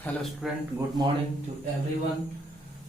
Hello student, good morning to everyone.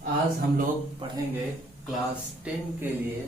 आज हम लोग पढ़ेंगे क्लास 10 के लिए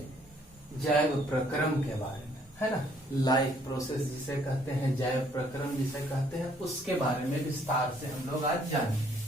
जैव प्रक्रम के बारे में, है ना। लाइफ प्रोसेस जिसे कहते हैं, जैव प्रक्रम जिसे कहते हैं, उसके बारे में विस्तार से हम लोग आज जानेंगे।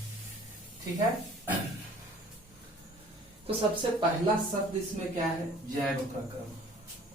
ठीक है। तो सबसे पहला शब्द इसमें क्या है? जैव प्रक्रम,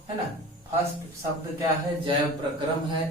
है ना। फर्स्ट शब्द क्या है? जैव प्रक्रम है।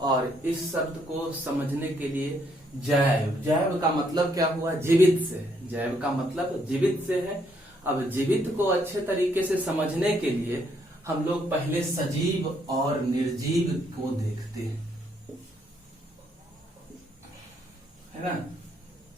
और इस शब्द को समझने के लिए जैव का मतलब क्या हुआ? जीवित से। जैव का मतलब जीवित से है। अब जीवित को अच्छे तरीके से समझने के लिए हम लोग पहले सजीव और निर्जीव को देखते हैं, है ना।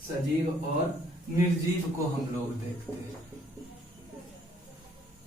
सजीव और निर्जीव को हम लोग देखते हैं।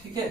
ठीक है।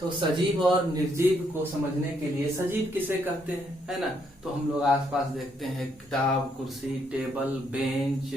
तो सजीव और निर्जीव को समझने के लिए, सजीव किसे कहते हैं, है ना। तो हम लोग आसपास देखते हैं किताब, कुर्सी, टेबल, बेंच,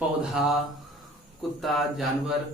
पौधा, कुत्ता, जानवर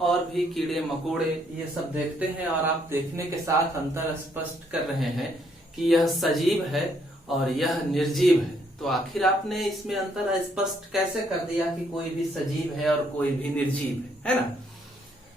और भी कीड़े मकोड़े, ये सब देखते हैं। और आप देखने के साथ अंतर स्पष्ट कर रहे हैं कि यह सजीव है और यह निर्जीव है। तो आखिर आपने इसमें अंतर स्पष्ट कैसे कर दिया कि कोई भी सजीव है और कोई भी निर्जीव है ना।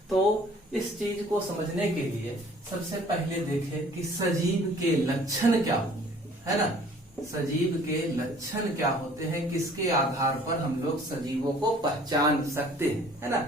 तो इस चीज को समझने के लिए सबसे पहले देखें कि सजीव के लक्षण क्या होंगे, है ना। सजीव के लक्षण क्या होते हैं, किसके आधार पर हम लोग सजीवों को पहचान सकते हैं, है ना।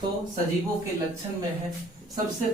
तो सजीवों के लक्षण में है सबसे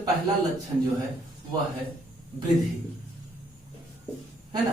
पहला लक्षण जो है वह है वृद्धि, है ना।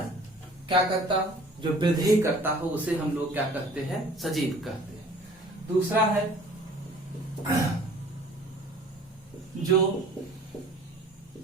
क्या करता? जो वृद्धि करता हो उसे हम लोग क्या कहते हैं? सजीव कहते हैं। दूसरा है जो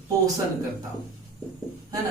पोषण करता हो, है ना।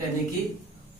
यानी कि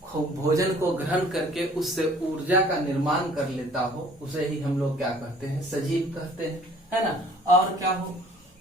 भोजन को ग्रहण करके उससे ऊर्जा का निर्माण कर लेता हो, उसे ही हम लोग क्या कहते हैं? सजीव कहते हैं, है ना। और क्या हो?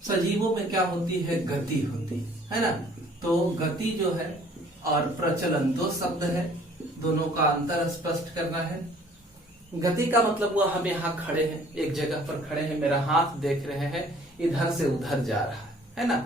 सजीवों में क्या होती है? गति होती है ना। तो गति जो है और प्रचलन दो शब्द है, दोनों का अंतर स्पष्ट करना है। गति का मतलब हुआ हम यहाँ खड़े हैं, एक जगह पर खड़े हैं, मेरा हाथ देख रहे हैं, इधर से उधर जा रहा है ना।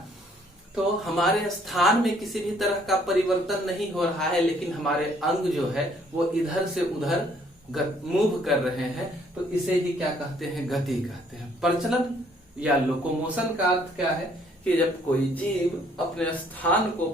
तो हमारे स्थान में किसी भी तरह का परिवर्तन नहीं हो रहा है, लेकिन हमारे अंग जो है वो इधर से उधर मूव कर रहे हैं। तो इसे ही क्या कहते हैं? गति कहते हैं। प्रचलन या लोकोमोशन का अर्थ क्या है कि जब कोई जीव अपने स्थान को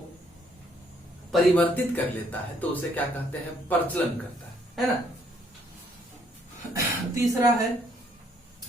परिवर्तित कर लेता है तो उसे क्या कहते हैं? प्रचलन करता है ना। तीसरा है,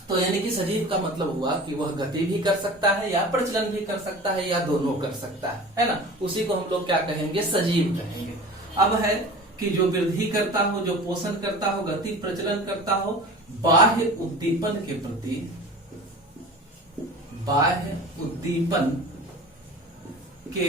तो यानी कि सजीव का मतलब हुआ कि वह गति भी कर सकता है या प्रचलन भी कर सकता है या दोनों कर सकता है ना। उसी को हम लोग क्या कहेंगे? सजीव कहेंगे। अब है कि जो वृद्धि करता हो, जो पोषण करता हो, गति प्रचलन करता हो, बाह्य उद्दीपन के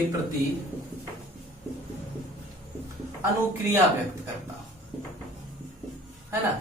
प्रति अनुक्रिया व्यक्त करता हो, है ना।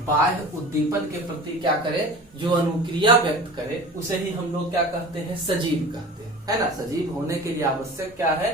बाह्य उद्दीपन के प्रति क्या करे? जो अनुक्रिया व्यक्त करे उसे ही हम लोग क्या कहते हैं? सजीव कहते हैं, है ना। सजीव होने के लिए आवश्यक क्या है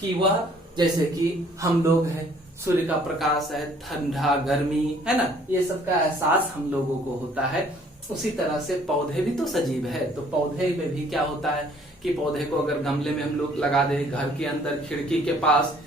कि वह, जैसे कि हम लोग हैं, सूर्य का प्रकाश है, ठंडा, गर्मी, है ना, ये सब का एहसास हम लोगों को होता है। उसी तरह से पौधे भी तो सजीव है। तो पौधे में भी क्या होता है कि पौधे को अगर गमले में हम लोग लगा दे, घर के अंदर खिड़की के पास,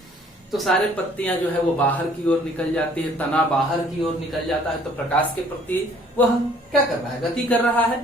तो सारे पत्तियां जो है वो बाहर की ओर निकल जाती है, तना बाहर की ओर निकल जाता है। तो प्रकाश के प्रति वह क्या कर रहा है? गति कर रहा है।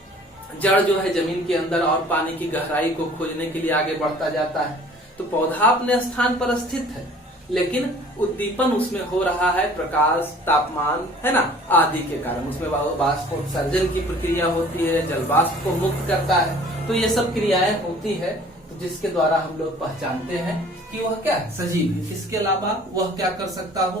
जड़ जो है जमीन के अंदर और पानी की गहराई को खोजने के लिए आगे बढ़ता जाता है। तो पौधा अपने स्थान पर स्थित है, लेकिन उद्दीपन उसमें हो रहा है प्रकाश, तापमान, है ना, आदि के कारण। उसमें वाष्पोत्सर्जन की प्रक्रिया होती है, जल वाष्प को मुक्त करता है। तो ये सब क्रियाएं होती है, जिसके द्वारा हम लोग पहचानते हैं कि वह क्या है? सजीव है। इसके अलावा वह क्या कर सकता हो?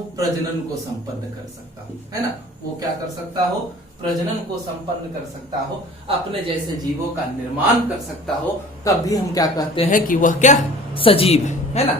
प्रजनन को संपन्न कर सकता हो, है ना। वो क्या कर सकता हो? प्रजनन को संपन्न कर सकता हो, अपने जैसे जीवों का निर्माण कर सकता हो। तब भी हम क्या कहते हैं कि वह क्या है? सजीव है ना।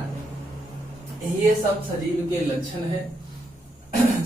ये सब सजीव के लक्षण है।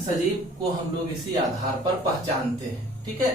सजीव को हम लोग इसी आधार पर पहचानते हैं। ठीक है।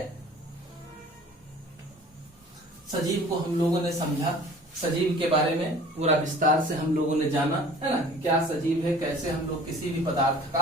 सजीव को हम लोगों ने समझा, सजीव के बारे में पूरा विस्तार से हम लोगों ने जाना, है ना, कि क्या सजीव है, कैसे हम लोग किसी भी पदार्थ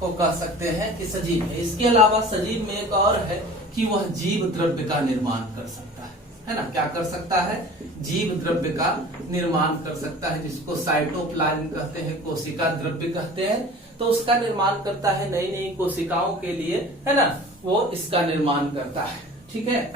को कह सकते हैं कि सजीव है। इसके अलावा सजीव में एक और है कि वह जीव द्रव्य का निर्माण कर सकता है ना, क्या कर सकता है, जीव द्रव्य का निर्माण कर सकता है, जिसको साइटोप्लाज्म कहते हैं, कोशिका द्रव्य कहते हैं। तो उसका निर्माण करता है, नई नई कोशिकाओं के लिए, है ना, वो इसका निर्माण करता है। ठीक है,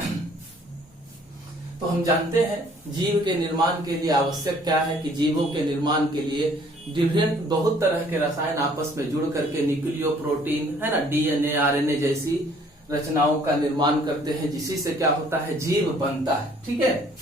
तो हम जानते हैं जीव के निर्माण के लिए आवश्यक क्या है कि जीवों के निर्माण के लिए डिफरेंट बहुत तरह के रसायन आपस में जुड़ करके न्यूक्लियो प्रोटीन, है ना, डीएनए आरएनए जैसी रचनाओं का निर्माण करते हैं, जिसी से क्या होता है, जीव बनता है। ठीक है,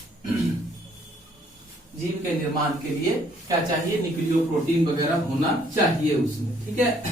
जीव के निर्माण के लिए क्या चाहिए, न्यूक्लियो प्रोटीन वगैरह होना चाहिए उसमें। ठीक है,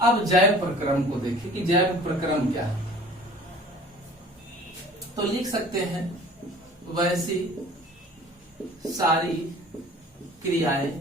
अब जैव प्रक्रम को देखिए कि जैव प्रक्रम क्या है। तो लिख सकते हैं वैसी सारी क्रियाएं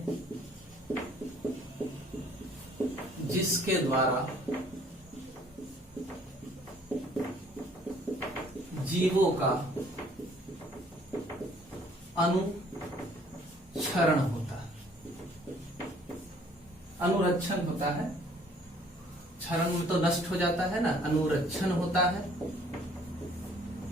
जिसके द्वारा जीवों का अनुक्षरण होता है, अनुरक्षण होता है, क्षरण में तो नष्ट हो जाता है ना, अनुरक्षण होता है,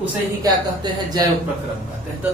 उसे ही क्या कहते हैं, जैव प्रक्रम कहते हैं। तो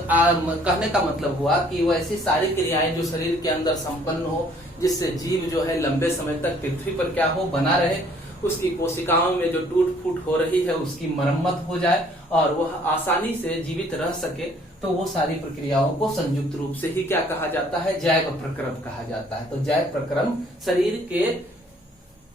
कहने का मतलब हुआ कि वो ऐसी सारी क्रियाएं जो शरीर के अंदर संपन्न हो, जिससे जीव जो है लंबे समय तक पृथ्वी पर क्या हो, बना रहे, उसकी कोशिकाओं में जो टूट फूट हो रही है उसकी मरम्मत हो जाए और वह आसानी से जीवित रह सके, तो वो सारी प्रक्रियाओं को संयुक्त रूप से ही क्या कहा जाता है, जैव प्रक्रम कहा जाता है। तो जैव प्रक्रम शरीर के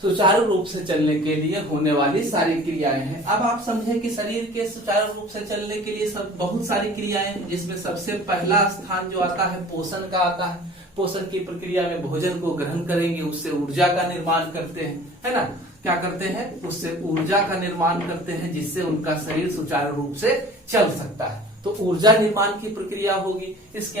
सुचारू रूप से चलने के लिए होने वाली सारी क्रियाएं हैं। अब आप समझे कि शरीर के सुचारू रूप से चलने के लिए सब बहुत सारी क्रियाएं हैं, जिसमें सबसे पहला स्थान जो आता है पोषण का आता है। पोषण की प्रक्रिया में भोजन को ग्रहण करेंगे, उससे ऊर्जा का निर्माण करते हैं, है ना, क्या करते हैं, उससे ऊर्जा का निर्माण करते हैं, जिससे उनका शरीर सुचारू रूप से चल सकता है। तो ऊर्जा निर्माण की प्रक्रिया होगी। इसके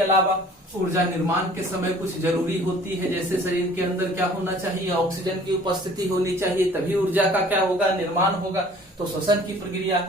अलावा ऊर्जा निर्माण के समय कुछ जरूरी होती है, जैसे शरीर के अंदर क्या होना चाहिए, ऑक्सीजन की उपस्थिति होनी चाहिए, तभी ऊर्जा का क्या होगा, निर्माण होगा। तो श्वसन की प्रक्रिया,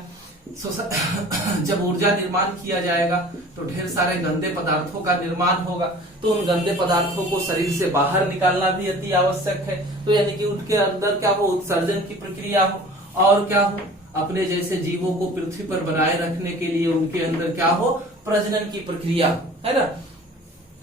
जब ऊर्जा निर्माण किया जाएगा तो ढेर सारे गंदे पदार्थों का निर्माण होगा, तो उन गंदे पदार्थों को शरीर से बाहर निकालना भी अति आवश्यक है। तो यानी कि उनके अंदर क्या हो, उत्सर्जन की प्रक्रिया हो, और क्या हो, अपने जैसे जीवों को पृथ्वी पर बनाए रखने के लिए उनके अंदर क्या हो, प्रजनन की प्रक्रिया, है ना,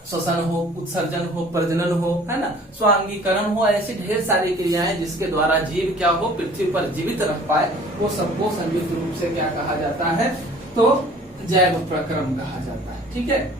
श्वसन हो, उत्सर्जन हो, प्रजनन हो, है ना, स्वांगीकरण हो, ऐसी ढेर सारी क्रियाएं जिसके द्वारा जीव क्या हो, पृथ्वी पर जीवित रह पाए, वो सबको संयुक्त रूप से क्या कहा जाता है, तो जैव प्रक्रम कहा जाता है। ठीक है,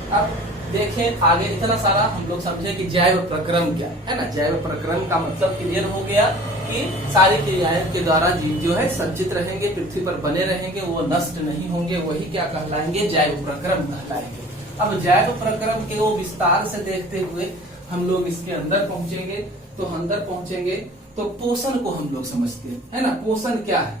अब देखें आगे, इतना सारा हम लोग समझे कि जैव प्रक्रम क्या है ना। जैव प्रक्रम का मतलब क्लियर हो गया कि सारी क्रियाएं के द्वारा जीव जो है संचित रहेंगे, पृथ्वी पर बने रहेंगे, वो नष्ट नहीं होंगे, वही क्या कहलाएंगे, जैव प्रक्रम कहलाएंगे। अब जैव प्रक्रम के वो विस्तार से देखते हुए हम लोग इसके अंदर पहुंचेंगे। तो अंदर पहुंचेंगे तो पोषण को हम लोग समझते हैं, है ना। पोषण क्या है,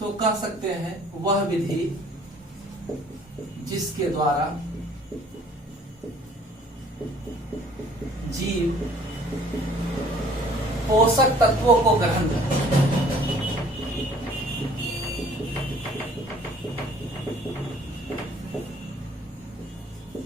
तो कह सकते हैं वह विधि जिसके द्वारा जीव पोषक तत्वों को ग्रहण करते हैं,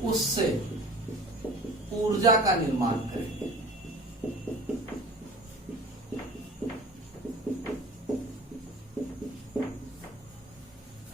उससे ऊर्जा का निर्माण करेंगे।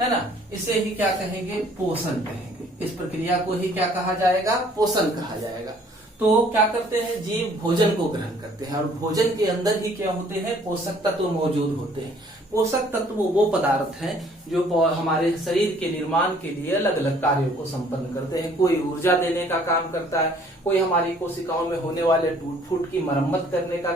है ना, इसे ही क्या कहेंगे, पोषण कहेंगे। इस प्रक्रिया को ही क्या कहा जाएगा, पोषण कहा जाएगा। तो क्या करते हैं, जीव भोजन को ग्रहण करते हैं और भोजन के अंदर ही क्या होते हैं, पोषक तत्व मौजूद होते हैं। पोषक तत्व वो पदार्थ हैं जो हमारे शरीर के निर्माण के लिए अलग अलग कार्यों को संपन्न करते हैं। कोई ऊर्जा देने का काम करता है, कोई हमारी कोशिकाओं में होने वाले टूट फूट की मरम्मत करने का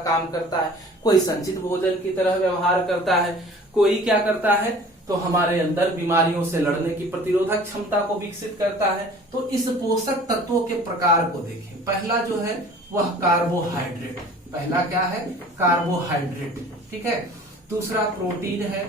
काम करता है, कोई संचित भोजन की तरह व्यवहार करता है, कोई क्या करता है, तो हमारे अंदर बीमारियों से लड़ने की प्रतिरोधक क्षमता को विकसित करता है। तो इस पोषक तत्वों के प्रकार को देखें। पहला जो है वह कार्बोहाइड्रेट, पहला क्या है, कार्बोहाइड्रेट, ठीक है। दूसरा प्रोटीन है,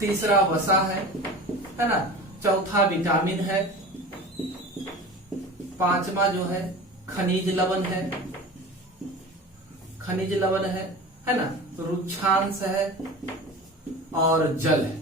तीसरा वसा है ना, चौथा विटामिन है, पांचवा जो है खनिज लवण है, खनिज लवण है ना, रुक्षांश है और जल है।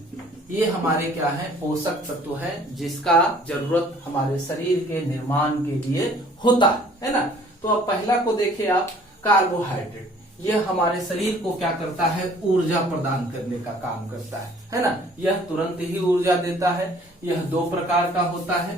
ये हमारे क्या है, पोषक तत्व है जिसका जरूरत हमारे शरीर के निर्माण के लिए होता है ना। तो अब पहला को देखिए आप, कार्बोहाइड्रेट, यह हमारे शरीर को क्या करता है, ऊर्जा प्रदान करने का काम करता है ना। यह तुरंत ही ऊर्जा देता है। यह दो प्रकार का होता है,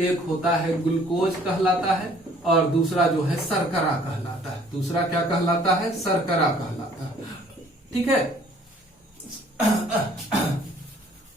एक होता है ग्लूकोज कहलाता है और दूसरा जो है शर्करा कहलाता है। दूसरा क्या कहलाता है, शर्करा कहलाता है। ठीक है,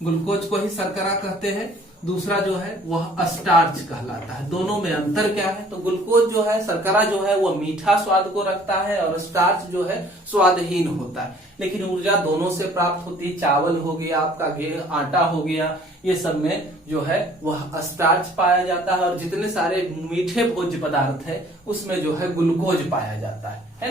ग्लूकोज को ही शर्करा कहते हैं, दूसरा जो है वह स्टार्च कहलाता है। दोनों में अंतर क्या है, तो ग्लूकोज जो है, शर्करा जो है वह मीठा स्वाद को रखता है और स्टार्च जो है स्वादहीन होता है। लेकिन ऊर्जा दोनों से प्राप्त होती है। चावल हो गया आपका, आटा हो गया, ये सब में जो है वह स्टार्च पाया जाता है और जितने सारे मीठे भोज्य पदार्थ है उसमें जो है ग्लूकोज पाया जाता है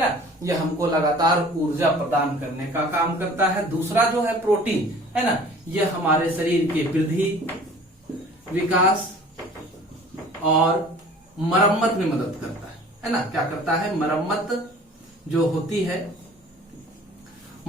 ना। यह हमको लगातार ऊर्जा प्रदान करने का काम करता है। दूसरा जो है प्रोटीन, है ना, यह हमारे शरीर की वृद्धि, विकास और मरम्मत में मदद करता है ना। क्या करता है, मरम्मत जो होती है,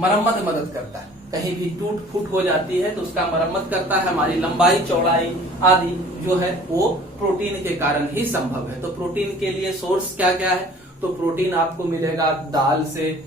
मरम्मत में मदद करता है। कहीं भी टूट फूट हो जाती है तो उसका मरम्मत करता है। हमारी लंबाई, चौड़ाई आदि जो है वो प्रोटीन के कारण ही संभव है। तो प्रोटीन के लिए सोर्स क्या क्या है, तो प्रोटीन आपको मिलेगा दाल से,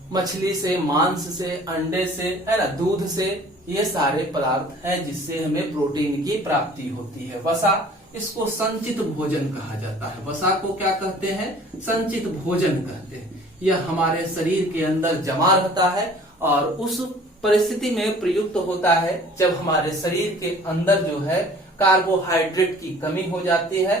मछली से, मांस से, अंडे से, है ना, दूध से। ये सारे पदार्थ हैं जिससे हमें प्रोटीन की प्राप्ति होती है। वसा, इसको संचित भोजन कहा जाता है। वसा को क्या कहते हैं, संचित भोजन कहते हैं। यह हमारे शरीर के अंदर जमा रहता है और उस परिस्थिति में प्रयुक्त होता है जब हमारे शरीर के अंदर जो है कार्बोहाइड्रेट की कमी हो जाती है,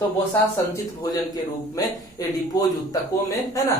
तो वसा संचित भोजन के रूप में एडिपोज ऊतकों में, है ना,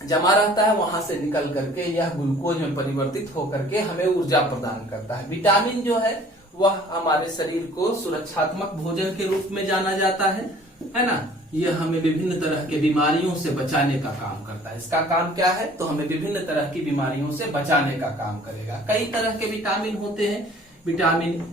जमा रहता है। वहां से निकल करके यह ग्लूकोज में परिवर्तित होकर के हमें ऊर्जा प्रदान करता है। विटामिन जो है वह हमारे शरीर को सुरक्षात्मक भोजन के रूप में जाना जाता है ना। यह हमें विभिन्न तरह के बीमारियों से बचाने का काम करता है। इसका काम क्या है, तो हमें विभिन्न तरह की बीमारियों से बचाने का काम करेगा। कई तरह के विटामिन होते हैं। विटामिन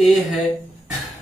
ए है,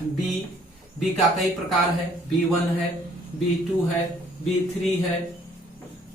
बी का कई प्रकार है, B1 है, B2 है, B3 है,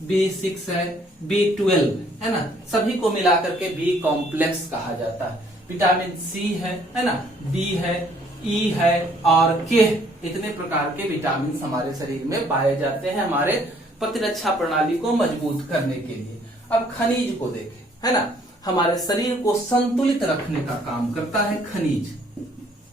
B6 है, B12 है ना। सभी को मिलाकर के बी कॉम्प्लेक्स कहा जाता है। विटामिन सी है ना, बी है, ई है और के, इतने प्रकार के विटामिन हमारे शरीर में पाए जाते हैं हमारे प्रतिरक्षा प्रणाली को मजबूत करने के लिए। अब खनिज को देखें, है ना, हमारे शरीर को संतुलित रखने का काम करता है खनिज।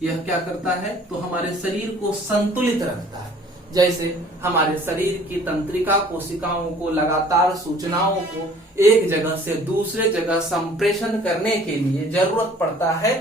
यह क्या करता है, तो हमारे शरीर को संतुलित रखता है। जैसे हमारे शरीर की तंत्रिका कोशिकाओं को लगातार सूचनाओं को एक जगह से दूसरे जगह संप्रेषण करने के लिए जरूरत पड़ता है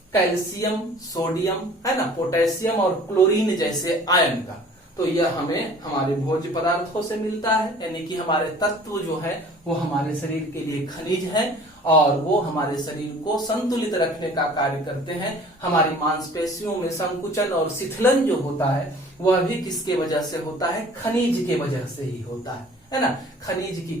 कैल्शियम, सोडियम, है ना, पोटेशियम और क्लोरीन जैसे आयन का। तो यह हमें हमारे भोज्य पदार्थों से मिलता है। यानी कि हमारे तत्व जो है वो हमारे शरीर के लिए खनिज है और वो हमारे शरीर को संतुलित रखने का कार्य करते हैं। हमारी मांसपेशियों में संकुचन और शिथिलन जो होता है वह भी किसके वजह से होता है, खनिज के वजह से ही होता है ना। खनिज की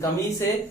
कमी से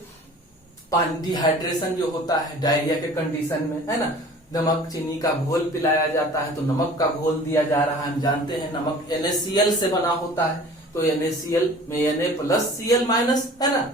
डिहाइड्रेशन जो होता है डायरिया के कंडीशन में, है ना, नमक चीनी का घोल पिलाया जाता है तो नमक का घोल दिया जा रहा है। हम जानते हैं नमक NaCl से बना होता है, तो NaCl में Na+Cl-, है ना,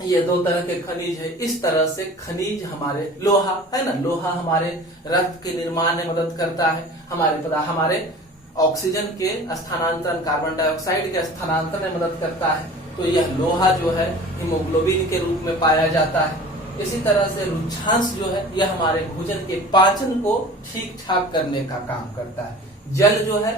ये दो तरह के खनिज है। इस तरह से खनिज हमारे, लोहा है ना, लोहा हमारे रक्त के निर्माण में मदद करता है। हमारे ऑक्सीजन के स्थानांतरण, कार्बन डाइऑक्साइड के स्थानांतरण में मदद करता है। तो यह लोहा जो है हीमोग्लोबिन के रूप में पाया जाता है। इसी तरह से रुक्षांश जो है यह हमारे भोजन के पाचन को ठीक ठाक करने का काम करता है। जल जो है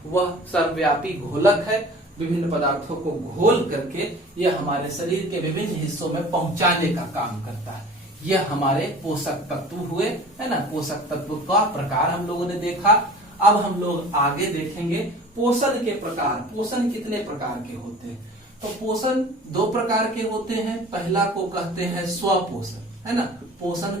वह सर्वव्यापी घोलक है, विभिन्न पदार्थों को घोल करके यह हमारे शरीर के विभिन्न हिस्सों में पहुंचाने का काम करता है। यह हमारे पोषक तत्व हुए, है ना। पोषक तत्व का प्रकार हम लोगों ने देखा। अब हम लोग आगे देखेंगे पोषण के प्रकार। पोषण कितने प्रकार के होते हैं, तो पोषण दो प्रकार के होते हैं। पहला को कहते हैं स्वपोषण, है ना। पोषण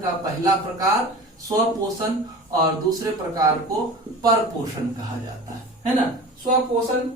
का पहला प्रकार स्वपोषण और दूसरे प्रकार को परपोषण कहा जाता है ना। स्वपोषण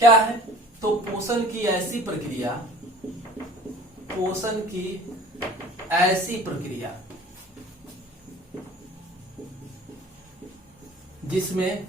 क्या है, तो पोषण की ऐसी प्रक्रिया जिसमें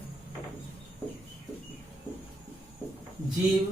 जीव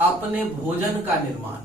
अपने भोजन का निर्माण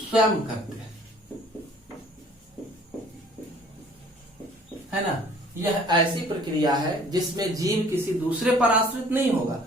स्वयं करते हैं। यह ऐसी प्रक्रिया है जिसमें जीव किसी दूसरे पर आश्रित नहीं होगा।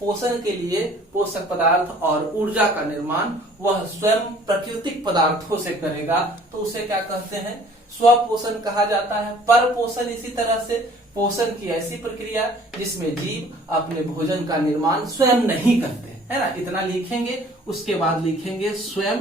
पोषण के लिए पोषक पदार्थ और ऊर्जा का निर्माण वह स्वयं प्राकृतिक पदार्थों से करेगा, तो उसे क्या कहते हैं, स्वपोषण कहा जाता है। पर पोषण इसी तरह से पोषण की ऐसी प्रक्रिया जिसमें जीव अपने भोजन का निर्माण स्वयं नहीं करते, है ना। इतना लिखेंगे, उसके बाद लिखेंगे स्वयं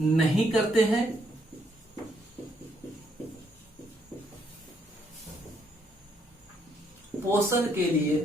नहीं करते हैं पोषण के लिए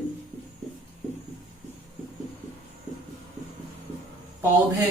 पौधे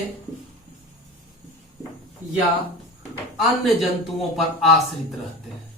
या अन्य जंतुओं पर आश्रित रहते हैं।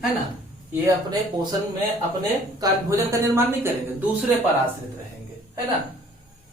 है ना, ये अपने पोषण में अपने भोजन का निर्माण नहीं करेंगे, दूसरे पर आश्रित रहेंगे, है ना।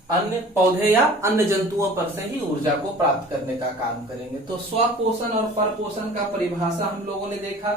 अन्य पौधे या अन्य जंतुओं पर से ही ऊर्जा को प्राप्त करने का काम करेंगे। तो स्वपोषण और परपोषण का परिभाषा हम लोगों ने देखा।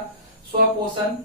स्वपोषण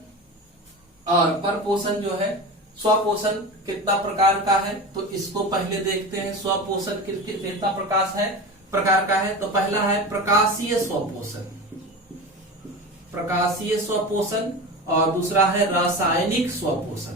और परपोषण जो है, स्वपोषण कितना प्रकार का है तो इसको पहले देखते हैं। स्वपोषण कितना प्रकार का है तो पहला है प्रकाशीय स्वपोषण, प्रकाशीय स्वपोषण, और दूसरा है रासायनिक स्वपोषण,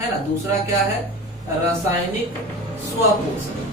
है ना। दूसरा क्या है, रासायनिक स्वपोषण,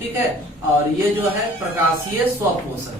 ठीक है। और ये जो है प्रकाशीय स्वपोषण,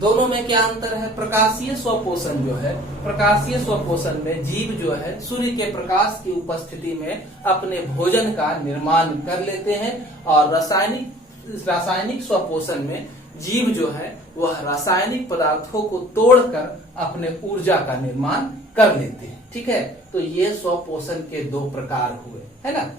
दोनों में क्या अंतर है। प्रकाशीय स्वपोषण जो है, प्रकाशीय स्वपोषण में जीव जो है सूर्य के प्रकाश की उपस्थिति में अपने भोजन का निर्माण कर लेते हैं, और रासायनिक स्वपोषण में जीव जो है वह रासायनिक पदार्थों को तोड़कर अपने ऊर्जा का निर्माण कर लेते हैं, ठीक है। तो ये स्वपोषण के दो प्रकार हुए, है ना।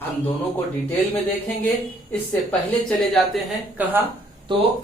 हम दोनों को डिटेल में देखेंगे। इससे पहले चले जाते हैं कहा, तो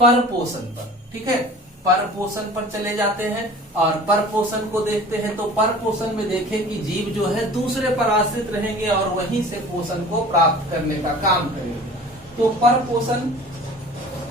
परपोषण पर, ठीक है। परपोषण पर चले जाते हैं और परपोषण को देखते हैं। तो परपोषण में देखें कि जीव जो है दूसरे पर आश्रित रहेंगे और वहीं से पोषण को प्राप्त करने का काम करेंगे। तो परपोषण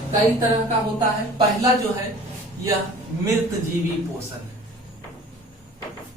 कई तरह का होता है। पहला जो है यह मृत जीवी पोषण,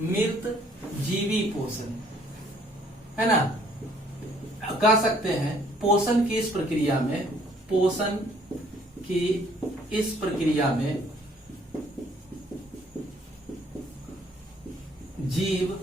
मृत जीवी पोषण, है ना। कह सकते हैं पोषण की इस प्रक्रिया में, पोषण की इस प्रक्रिया में जीव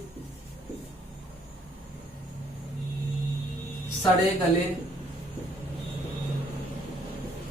सड़े गले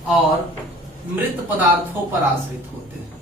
और मृत पदार्थों पर आश्रित होते हैं।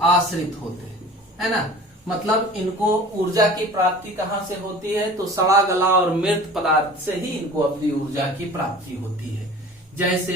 आश्रित होते हैं, है ना। मतलब इनको ऊर्जा की प्राप्ति कहां से होती है, तो सड़ा गला और मृत पदार्थ से ही इनको अपनी ऊर्जा की प्राप्ति होती है। जैसे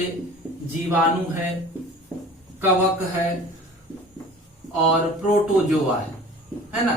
जीवाणु है, कवक है और प्रोटोजोआ है ना।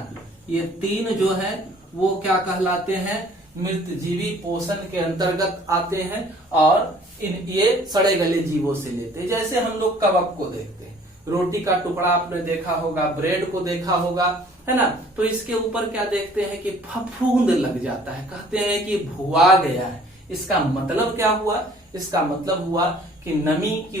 ये तीन जो है वो क्या कहलाते हैं, मृत जीवी पोषण के अंतर्गत आते हैं, और ये सड़े गले जीवों से लेते हैं। जैसे हम लोग कवक को देखते हैं, रोटी का टुकड़ा आपने देखा होगा, ब्रेड को देखा होगा, है ना। तो इसके ऊपर क्या देखते हैं कि फफूंद लग जाता है, कहते हैं कि भुआ गया है। इसका मतलब क्या हुआ, इसका मतलब हुआ कि नमी की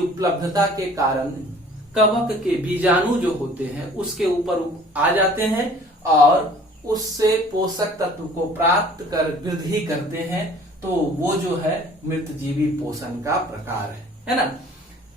उपलब्धता के कारण कवक के बीजाणु जो होते हैं उसके ऊपर आ जाते हैं और उससे पोषक तत्व को प्राप्त कर वृद्धि करते हैं। तो वो जो है मृत जीवी पोषण का प्रकार है ना।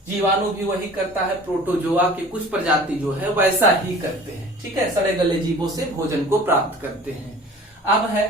जीवाणु भी वही करता है, प्रोटोजोआ के कुछ प्रजाति जो है वैसा ही करते हैं, ठीक है। सड़े गले जीवों से भोजन को प्राप्त करते हैं। अब है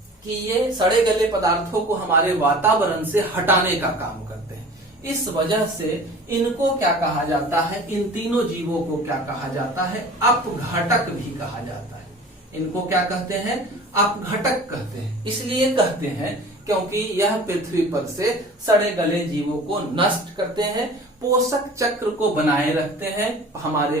कि ये सड़े गले पदार्थों को हमारे वातावरण से हटाने का काम करते हैं। इस वजह से इनको क्या कहा जाता है, इन तीनों जीवों को क्या कहा जाता है, अपघटक भी कहा जाता है। इनको क्या कहते हैं, अपघटक कहते हैं। इसलिए कहते हैं क्योंकि यह पृथ्वी पर से सड़े गले जीवों को नष्ट करते हैं, पोषक चक्र को बनाए रखते हैं हमारे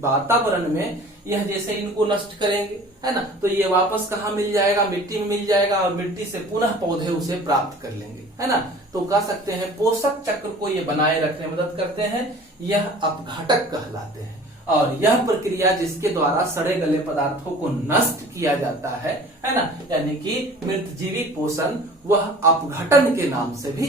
वातावरण में। यह जैसे इनको नष्ट करेंगे, है ना, तो ये वापस कहाँ मिल जाएगा, मिट्टी में मिल जाएगा, और मिट्टी से पुनः पौधे उसे प्राप्त कर लेंगे, है ना। तो कह सकते हैं पोषक चक्र को ये बनाए रखने में मदद करते हैं, यह अपघटक कहलाते हैं। और यह प्रक्रिया जिसके द्वारा सड़े गले पदार्थों को नष्ट किया जाता है ना, यानी कि मृतजीवी पोषण, वह अपघटन के नाम से भी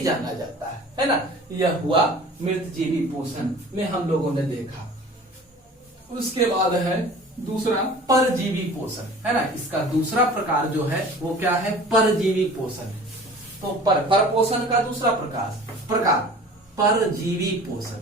जाना जाता है ना। यह हुआ मृतजीवी पोषण में हम लोगों ने देखा। उसके बाद है दूसरा परजीवी पोषण, है ना। इसका दूसरा प्रकार जो है वो क्या है, परजीवी पोषण। तो पर पोषण का दूसरा प्रकार परजीवी पोषण।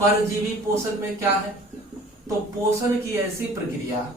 परजीवी पोषण में क्या है, तो पोषण की ऐसी प्रक्रिया,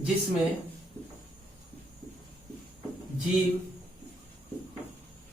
जिसमें जीव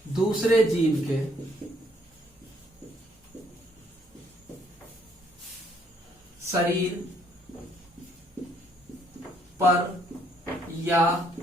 दूसरे जीव के शरीर पर या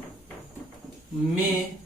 में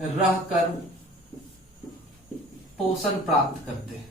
रहकर पोषण प्राप्त करते हैं,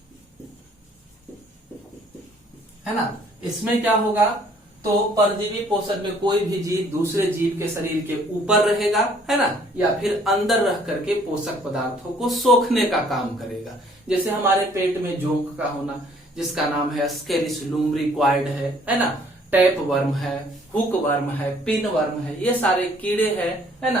है ना। इसमें क्या होगा, तो परजीवी पोषण में कोई भी जीव दूसरे जीव के शरीर के ऊपर रहेगा, है ना, या फिर अंदर रह करके पोषक पदार्थों को सोखने का काम करेगा। जैसे हमारे पेट में जोंक का होना, जिसका नाम है एस्केरिस लुम्ब्रिक्वाइड है ना, टैप वर्म है, हुक वर्म है, पिन वर्म है, ये सारे कीड़े हैं, है ना,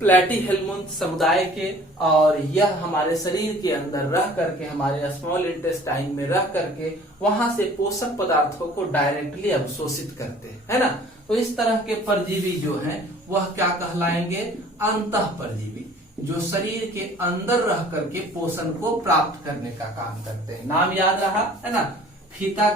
प्लेटीहेल्मुंथ समुदाय के। और यह हमारे शरीर के अंदर रह करके, हमारे स्मॉल इंटेस्टाइन में रह करके वहां से पोषक पदार्थों को डायरेक्टली अवशोषित करते हैं, है ना। तो इस तरह के परजीवी जो हैं वह क्या कहलाएंगे, अंतः परजीवी, जो शरीर के अंदर रह करके पोषण को प्राप्त करने का काम करते हैं। नाम याद रहा, है ना, फीता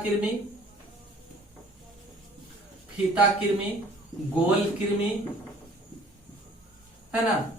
कृमि, गोल कृमि, है ना,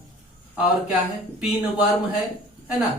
और क्या है, पिन वर्म है ना,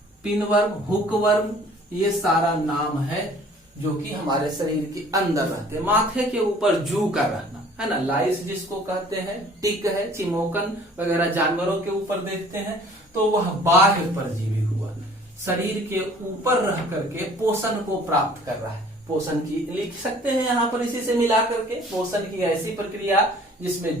पिन वर्म, हुक वर्म, ये सारा नाम है जो कि हमारे शरीर के अंदर रहते हैं। माथे के ऊपर जू का रहना, है ना, लाइस जिसको कहते हैं, टिक है, चिमोकन वगैरह जानवरों के ऊपर देखते हैं, तो वह बाह्य परजीवी हुआ, शरीर के ऊपर रह करके पोषण को प्राप्त कर रहा है। पोषण की लिख सकते हैं यहाँ पर इसी से मिला करके, पोषण की ऐसी प्रक्रिया जिसमें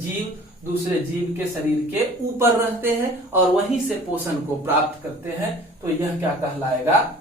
जीव दूसरे जीव के शरीर के ऊपर रहते हैं और वहीं से पोषण को प्राप्त करते हैं, तो यह क्या कहलाएगा,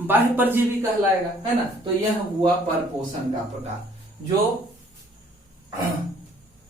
बाह्य परजीवी कहलाएगा, है ना। तो यह हुआ परपोषण का प्रकार। जो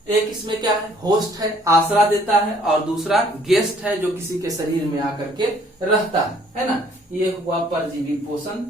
एक इसमें क्या है, होस्ट है, आसरा देता है, और दूसरा गेस्ट है, जो किसी के शरीर में आकर के रहता है ना। ये हुआ परजीवी पोषण।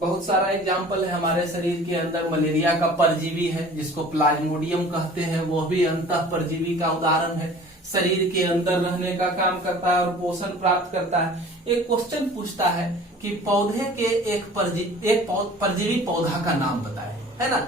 बहुत सारा एग्जाम्पल है हमारे शरीर के अंदर। मलेरिया का परजीवी है जिसको प्लाज्मोडियम कहते हैं, वो भी अंतः परजीवी का उदाहरण है। शरीर के अंदर रहने का काम करता है और पोषण प्राप्त करता है। एक क्वेश्चन पूछता है कि पौधे के एक परजीवी पौधा का नाम बताएं, है ना,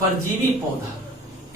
परजीवी पौधा,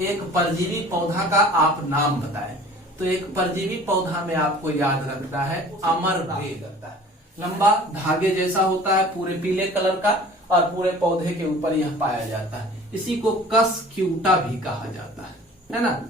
एक परजीवी पौधा का आप नाम बताएं। तो एक परजीवी पौधा में आपको याद रखना है अमरबेल रहता है, लंबा धागे जैसा होता है, पूरे पीले कलर का, और पूरे पौधे के ऊपर यह पाया जाता है। इसी को कस्क्यूटा भी कहा जाता है ना।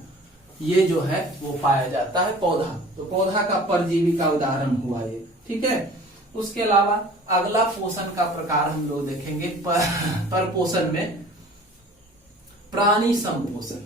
ये जो है वो पाया जाता है पौधा, तो पौधा का परजीवी का उदाहरण हुआ ये, ठीक है। उसके अलावा अगला पोषण का प्रकार हम लोग देखेंगे पर पोषण में प्राणी संपोषण,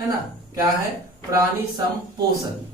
है ना। क्या है, प्राणी संपोषण।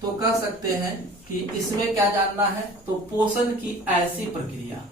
तो कह सकते हैं कि इसमें क्या जानना है, तो पोषण की ऐसी प्रक्रिया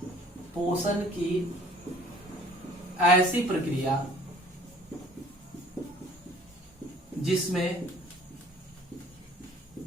जिसमें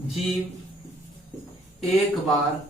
जीव एक बार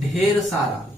ढेर सारा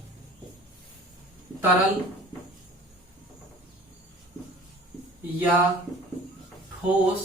तरल या ठोस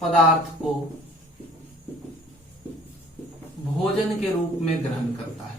पदार्थ को भोजन के रूप में ग्रहण करता है,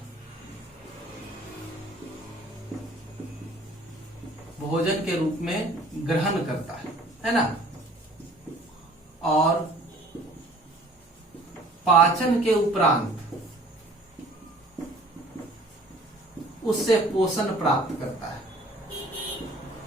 भोजन के रूप में ग्रहण करता है ना, और पाचन के उपरांत उससे पोषण प्राप्त करता है।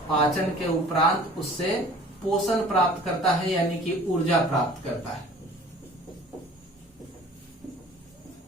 पाचन के उपरांत उससे पोषण प्राप्त करता है, यानी कि ऊर्जा प्राप्त करता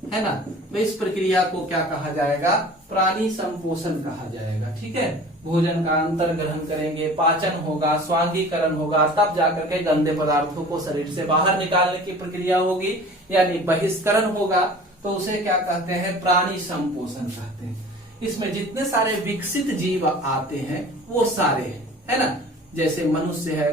है ना। तो इस प्रक्रिया को क्या कहा जाएगा, प्राणी संपोषण कहा जाएगा, ठीक है। भोजन का अंतर ग्रहण करेंगे, पाचन होगा, स्वांगीकरण होगा, तब जाकर के गंदे पदार्थों को शरीर से बाहर निकालने की प्रक्रिया होगी, यानी बहिष्करण होगा। तो उसे क्या कहते हैं? प्राणी संपोषण कहते हैं। इसमें जितने सारे विकसित जीव आते हैं वो सारे है ना, जैसे मनुष्य है,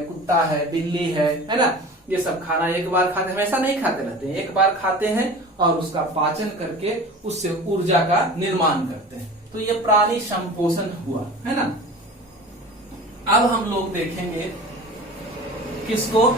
कुत्ता है, बिल्ली है ना, ये सब खाना एक बार खाते, हमेशा नहीं खाते रहते हैं, एक बार खाते हैं और उसका पाचन करके उससे ऊर्जा का निर्माण करते हैं। तो ये प्राणी संपोषण हुआ, है ना। अब हम लोग देखेंगे किसको?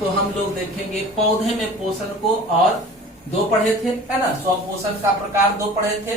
तो हम लोग देखेंगे पौधे में पोषण को, और दो पढ़े थे, है ना, स्वपोषण का प्रकार दो पढ़े थे।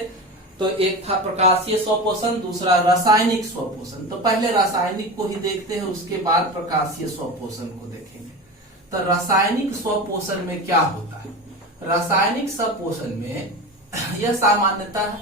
तो एक था प्रकाशीय स्वपोषण, दूसरा रासायनिक स्वपोषण। तो पहले रासायनिक को ही देखते हैं, उसके बाद प्रकाशीय स्वपोषण को देखेंगे। तो रासायनिक स्वपोषण में क्या होता है? रासायनिक स्वपोषण में यह सामान्यतः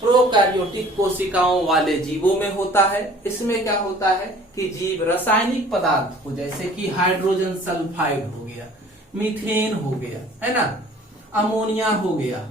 प्रोकैरियोटिक कोशिकाओं वाले जीवों में होता है। इसमें क्या होता है कि जीव रासायनिक पदार्थ को, जैसे कि हाइड्रोजन सल्फाइड हो गया, मीथेन हो गया, है ना, अमोनिया हो गया,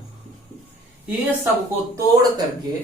ये सब को तोड़ करके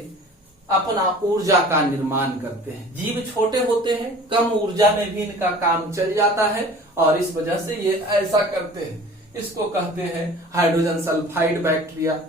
अपना ऊर्जा का निर्माण करते हैं। जीव छोटे होते हैं, कम ऊर्जा में भी इनका काम चल जाता है और इस वजह से ये ऐसा करते हैं। इसको कहते हैं हाइड्रोजन सल्फाइड बैक्टीरिया।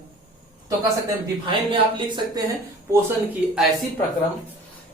तो कह सकते हैं, डिफाइन में आप लिख सकते हैं, पोषण की ऐसी प्रक्रम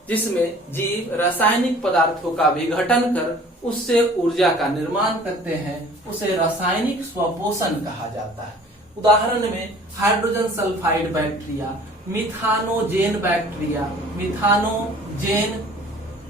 जिसमें जीव रासायनिक पदार्थों का विघटन कर उससे ऊर्जा का निर्माण करते हैं, उसे रासायनिक स्वपोषण कहा जाता है। उदाहरण में हाइड्रोजन सल्फाइड बैक्टीरिया, मिथानोजेन बैक्टीरिया, मिथानोजेन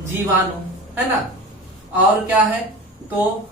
जीवाणु, है ना, और क्या है तो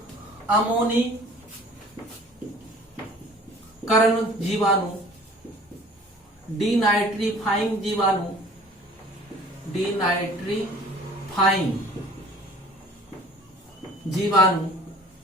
अमोनीकरण जीवाणु, डिनाइट्रीफाइंग जीवाणु, डिनाइट्रीफाइंग जीवाणु,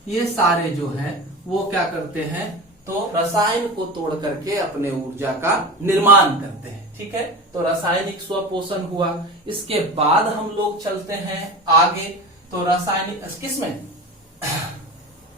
ये सारे जो हैं वो क्या करते हैं? तो रसायन को तोड़ करके अपने ऊर्जा का निर्माण करते हैं। ठीक है, तो रासायनिक स्वपोषण हुआ। इसके बाद हम लोग चलते हैं आगे। तो रासायनिक किसमें?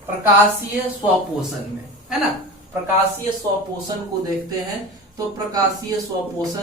प्रकाशीय स्वपोषण में, है ना। प्रकाशीय स्वपोषण को देखते हैं। तो प्रकाशीय स्वपोषण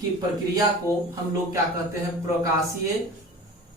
की प्रक्रिया को हम लोग क्या कहते हैं? प्रकाशीय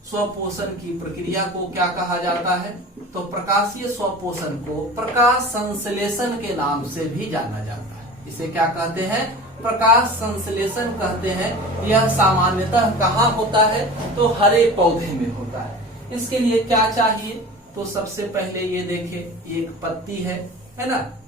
स्वपोषण की प्रक्रिया को क्या कहा जाता है? तो प्रकाशीय स्वपोषण को प्रकाश संश्लेषण के नाम से भी जाना जाता है। इसे क्या कहते हैं? प्रकाश संश्लेषण कहते हैं। यह सामान्यतः कहाँ होता है? तो हरे पौधे में होता है। इसके लिए क्या चाहिए? तो सबसे पहले ये देखें, एक पत्ती है ना,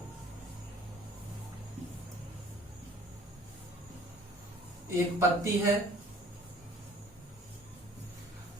एक पत्ती है।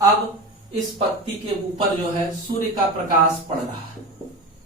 अब इस पत्ती के ऊपर जो है सूर्य का प्रकाश पड़ रहा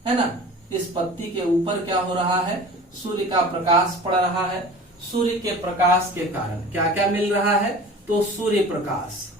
है ना। इस पत्ती के ऊपर क्या हो रहा है? सूर्य का प्रकाश पड़ रहा है। सूर्य के प्रकाश के कारण क्या क्या मिल रहा है? तो सूर्य प्रकाश,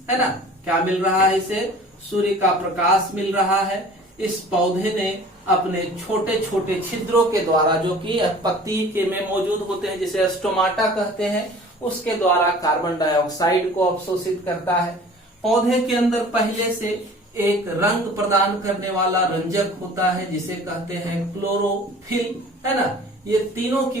है ना। क्या मिल रहा है इसे? सूर्य का प्रकाश मिल रहा है। इस पौधे ने अपने छोटे छोटे छिद्रों के द्वारा, जो कि पत्ती के में मौजूद होते हैं, जिसे स्टोमाटा कहते हैं, उसके द्वारा कार्बन डाइऑक्साइड को अवशोषित करता है। पौधे के अंदर पहले से एक रंग प्रदान करने वाला रंजक होता है, जिसे कहते हैं क्लोरोफिल, है ना। ये तीनों की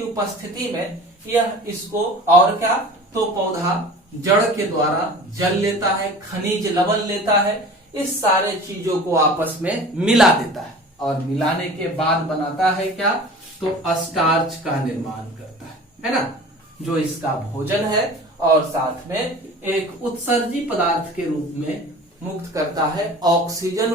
उपस्थिति में यह इसको और क्या, तो पौधा जड़ के द्वारा जल लेता है, खनिज लवण लेता है, इस सारे चीजों को आपस में मिला देता है और मिलाने के बाद बनाता है क्या, तो स्टार्च का निर्माण करता है ना, जो इसका भोजन है और साथ में एक उत्सर्जी पदार्थ के रूप में मुक्त करता है ऑक्सीजन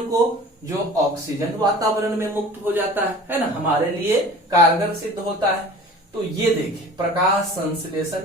को, जो ऑक्सीजन वातावरण में मुक्त हो जाता है ना, हमारे लिए कारगर सिद्ध होता है। तो ये देखिए प्रकाश संश्लेषण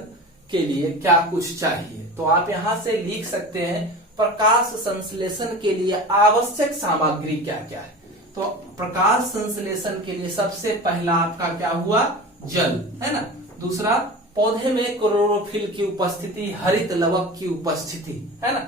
के लिए क्या कुछ चाहिए, तो आप यहां से लिख सकते हैं प्रकाश संश्लेषण के लिए आवश्यक सामग्री क्या क्या है। तो प्रकाश संश्लेषण के लिए सबसे पहला आपका क्या हुआ, जल, है ना। दूसरा, पौधे में क्लोरोफिल की उपस्थिति, हरित लवक की उपस्थिति, है ना।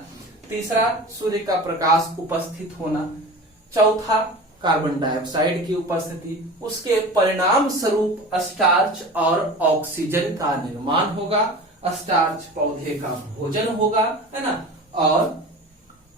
तीसरा, सूर्य का प्रकाश उपस्थित होना। चौथा, कार्बन डाइऑक्साइड की उपस्थिति। उसके परिणाम स्वरूप स्टार्च और ऑक्सीजन का निर्माण होगा। स्टार्च पौधे का भोजन होगा, है ना, और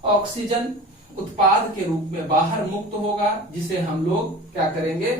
ऑक्सीजन उत्पाद के रूप में बाहर मुक्त होगा, जिसे हम लोग क्या करेंगे,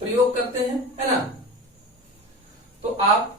प्रयोग करते हैं, है ना। तो आप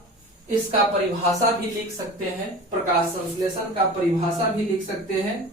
इसका परिभाषा भी लिख सकते हैं, प्रकाश संश्लेषण का परिभाषा भी लिख सकते हैं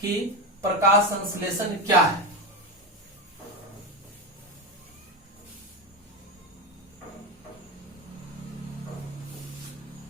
कि प्रकाश संश्लेषण क्या है।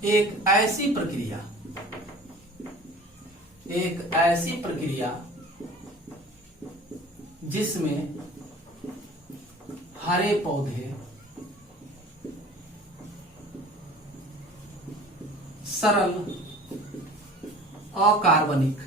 एक ऐसी प्रक्रिया जिसमें हरे पौधे सरल अकार्बनिक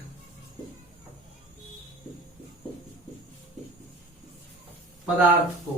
पदार्थ को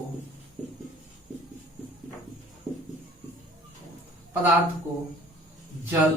जल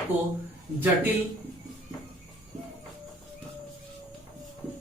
को जटिल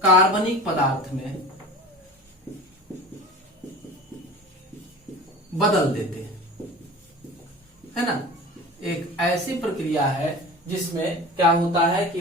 कार्बनिक पदार्थ में बदल देते हैं, है ना। एक ऐसी प्रक्रिया है जिसमें क्या होता है कि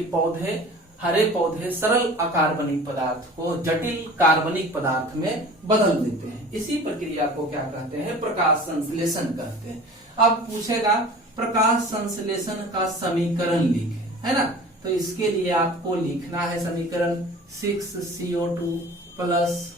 हरे पौधे सरल अकार्बनिक पदार्थ को जटिल कार्बनिक पदार्थ में बदल देते हैं। इसी प्रक्रिया को क्या कहते हैं, प्रकाश संश्लेषण कहते हैं। अब पूछेगा प्रकाश संश्लेषण का समीकरण लिखे, है ना। तो इसके लिए आपको लिखना है समीकरण 6CO2 प्लस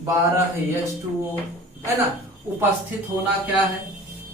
12H2O, है ना। उपस्थित होना क्या है,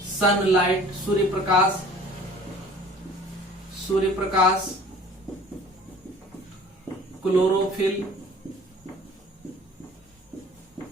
सनलाइट, सूर्य प्रकाश, क्लोरोफिल,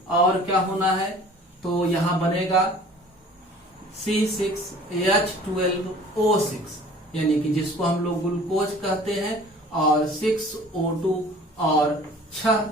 और क्या होना है, तो यहां बनेगा C6H12O6, यानी कि जिसको हम लोग ग्लूकोज कहते हैं, और 6O2 और 6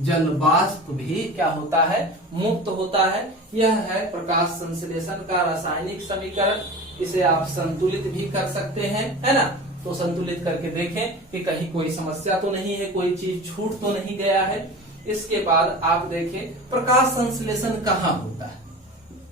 जल वाष्प भी क्या होता है, मुक्त होता है। यह है प्रकाश संश्लेषण का रासायनिक समीकरण। इसे आप संतुलित भी कर सकते हैं, है ना। तो संतुलित करके देखें कि कहीं कोई समस्या तो नहीं है, कोई चीज छूट तो नहीं गया है। इसके बाद आप देखें प्रकाश संश्लेषण कहाँ होता है,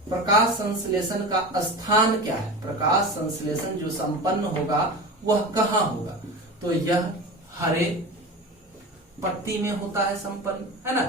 प्रकाश संश्लेषण का स्थान क्या है, प्रकाश संश्लेषण जो संपन्न होगा वह कहाँ होगा, तो यह हरे पत्ती में होता है संपन्न, है ना।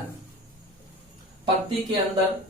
पत्ती के अंदर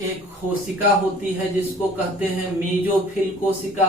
एक कोशिका होती है जिसको कहते हैं मीजोफिल कोशिका,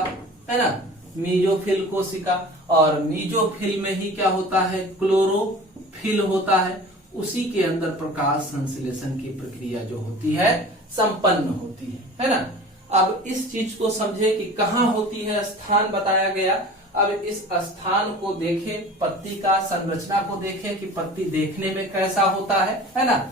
है ना, मीजोफिल कोशिका। और मीजोफिल में ही क्या होता है, क्लोरोफिल होता है। उसी के अंदर प्रकाश संश्लेषण की प्रक्रिया जो होती है संपन्न होती है ना। अब इस चीज को समझे कि कहाँ होती है, स्थान बताया गया। अब इस स्थान को देखें, पत्ती का संरचना को देखें कि पत्ती देखने में कैसा होता है ना।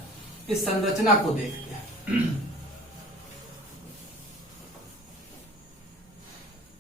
इस संरचना को देखते हैं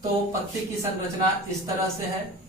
तो पत्ती की संरचना इस तरह से है।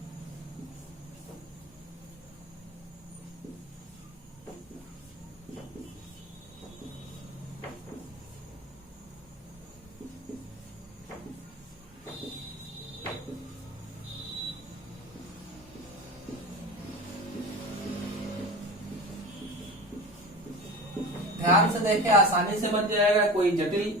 ध्यान से देखें, आसानी से बन जाएगा, कोई जटिल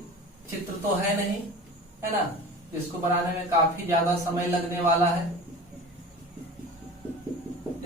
चित्र तो है नहीं, है ना, जिसको बनाने में काफी ज्यादा समय लगने वाला है।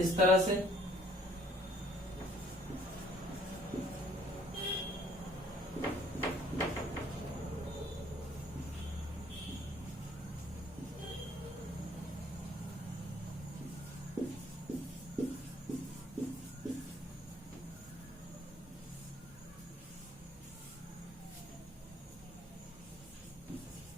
इस तरह से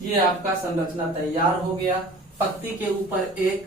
ये आपका संरचना तैयार हो गया। पत्ती के ऊपर एक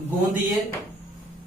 गोंदीय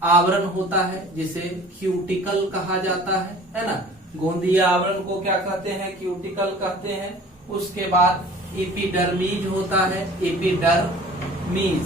आवरण होता है जिसे क्यूटिकल कहा जाता है ना। गोंदीय आवरण को क्या कहते हैं, क्यूटिकल कहते हैं। उसके बाद एपिडर्मीज होता है, एपिडर्मीज,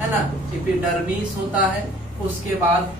है ना, एपिडर्मीज होता है। उसके बाद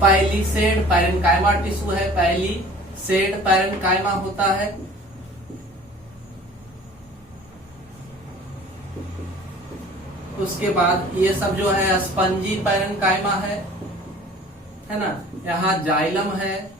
पैलिसेड पैरेन्काइमा टिश्यू है, पैलिसेड पैरेन्काइमा होता है। उसके बाद ये सब जो है स्पंजी पैरेन्काइमा है ना। यहाँ जाइलम है,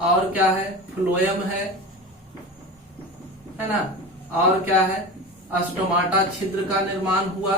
और क्या है, फ्लोएम है ना। और क्या है, स्टोमाटा छिद्र का निर्माण हुआ,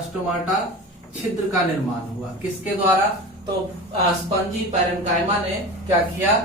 स्टोमाटा छिद्र का निर्माण हुआ किसके द्वारा, तो स्पंजी पैरेन्काइमा ने क्या किया,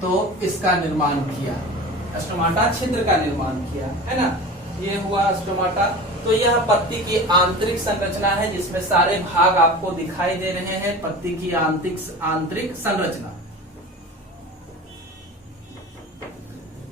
तो इसका निर्माण किया, स्टोमाटा छिद्र का निर्माण किया, है ना। ये हुआ स्टोमाटा। तो यह पत्ती की आंतरिक संरचना है जिसमें सारे भाग आपको दिखाई दे रहे हैं, पत्ती की आंतरिक संरचना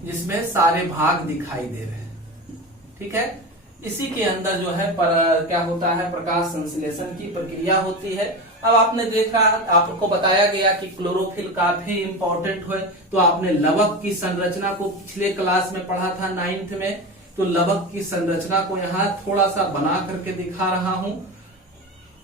जिसमें सारे भाग दिखाई दे रहे हैं, ठीक है। इसी के अंदर जो है क्या होता है, प्रकाश संश्लेषण की प्रक्रिया होती है। अब आपने देखा, आपको बताया गया कि क्लोरोफिल काफी इंपॉर्टेंट है, तो आपने लवक की संरचना को पिछले क्लास में पढ़ा था 9th में। तो लवक की संरचना को यहाँ थोड़ा सा बना करके दिखा रहा हूं।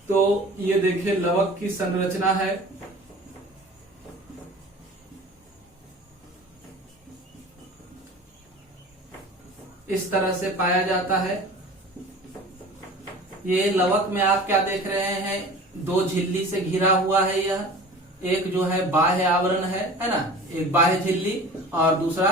तो ये देखिए लवक की संरचना है, इस तरह से पाया जाता है। ये लवक में आप क्या देख रहे हैं, 2 झिल्ली से घिरा हुआ है। यह एक जो है बाह्य आवरण है ना, एक बाह्य झिल्ली और दूसरा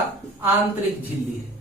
आंतरिक झिल्ली है,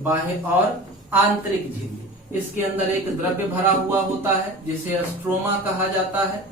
बाह्य और आंतरिक झिल्ली। इसके अंदर एक द्रव्य भरा हुआ होता है जिसे स्ट्रोमा कहा जाता है।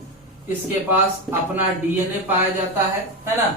इसके पास अपना डीएनए पाया जाता है ना।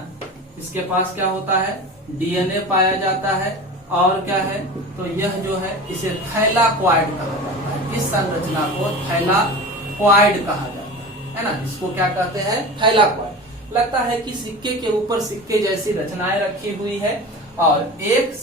इसके पास क्या होता है, डीएनए पाया जाता है। और क्या है, तो यह जो है इसे थैलाकॉइड कहा जाता है। इस संरचना को थैलाकॉइड कहा जाता है ना। इसको क्या कहते हैं, थैलाकॉइड। लगता है कि सिक्के के ऊपर सिक्के जैसी रचनाएं रखी हुई है, और एक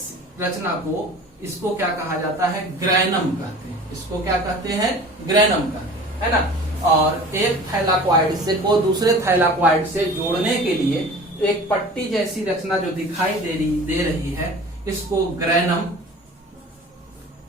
रचना को इसको क्या कहा जाता है, ग्रैनम कहते हैं। इसको क्या कहते हैं, ग्रैनम कहते हैं ना। और एक थैलाकॉइड से को दूसरे थैलाकॉइड से जोड़ने के लिए एक पट्टी जैसी रचना जो दिखाई दे रही है, इसको ग्रैनम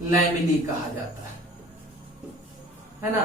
लैमिली कहा जाता है ना।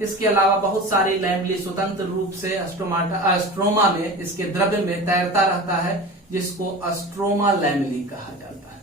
इसके अलावा बहुत सारी लैमिली स्वतंत्र रूप से स्ट्रोमा में, इसके द्रव्य में तैरता रहता है, जिसको स्ट्रोमा लैमिली कहा जाता है।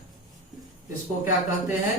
इसको क्या कहते हैं,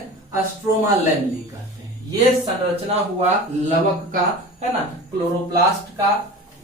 स्ट्रोमा लैमिली कहते हैं। ये संरचना हुआ लवक का, है ना, क्लोरोप्लास्ट का,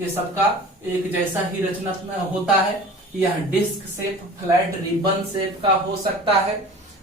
ये सबका एक जैसा ही रचना होता है। यह disc shape, flat ribbon shape का हो सकता है।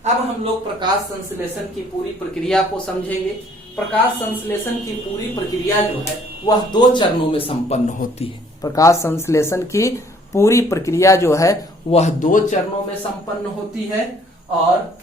अब हम लोग प्रकाश संश्लेषण की पूरी प्रक्रिया को समझेंगे। प्रकाश संश्लेषण की पूरी प्रक्रिया जो है वह 2 चरणों में संपन्न होती है। प्रकाश संश्लेषण की पूरी प्रक्रिया जो है वह 2 चरणों में संपन्न होती है, और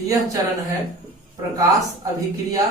यह चरण है प्रकाश अभिक्रिया,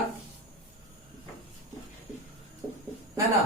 है ना।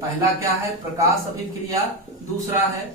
पहला क्या है, प्रकाश अभिक्रिया, दूसरा है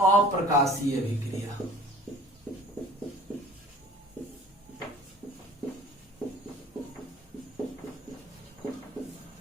अप्रकाशीय अभिक्रिया।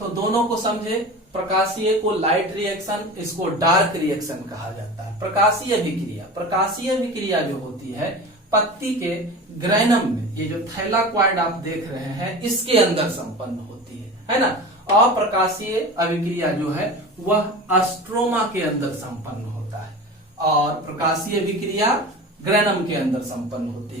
तो दोनों को समझे। प्रकाशीय को लाइट रिएक्शन, इसको डार्क रिएक्शन कहा जाता है। प्रकाशीय अभिक्रिया, प्रकाशीय अभिक्रिया जो होती है पत्ती के ग्रैनम में, ये जो थैलाकॉइड आप देख रहे हैं इसके अंदर संपन्न होती है ना। अप्रकाशीय अभिक्रिया जो है वह स्ट्रोमा के अंदर संपन्न होता है, और प्रकाशीय अभिक्रिया ग्रैनम के अंदर संपन्न होती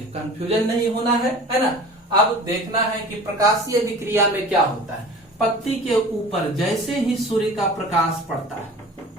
है। कंफ्यूजन नहीं होना है ना। अब देखना है कि प्रकाशीय अभिक्रिया में क्या होता है। पत्ती के ऊपर जैसे ही सूर्य का प्रकाश पड़ता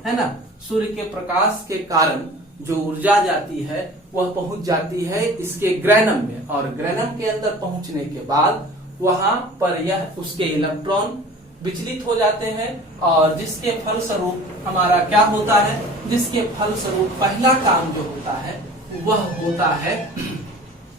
है ना, सूर्य के प्रकाश के कारण जो ऊर्जा जाती है वह पहुंच जाती है इसके ग्रैनम में, और ग्रैनम के अंदर पहुंचने के बाद वहां पर यह उसके इलेक्ट्रॉन विचलित हो जाते हैं, और जिसके फलस्वरूप हमारा क्या होता है, जिसके फलस्वरूप पहला काम जो होता है वह होता है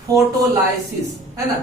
फोटोलाइसिस, है ना।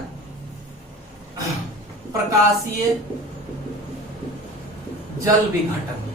प्रकाशीय जल विघटन,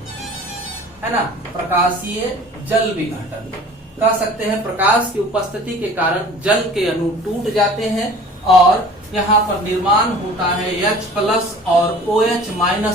है ना, प्रकाशीय जल विघटन कह सकते हैं। प्रकाश की उपस्थिति के कारण जल के अणु टूट जाते हैं, और यहाँ पर निर्माण होता है H+ और OH- आयन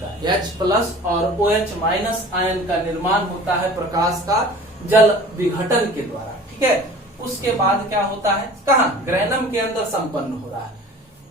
का। H+ और OH- आयन का निर्माण होता है प्रकाश का जल विघटन के द्वारा, ठीक है। उसके बाद क्या होता है, कहाँ, ग्रैनम के अंदर संपन्न हो रहा है।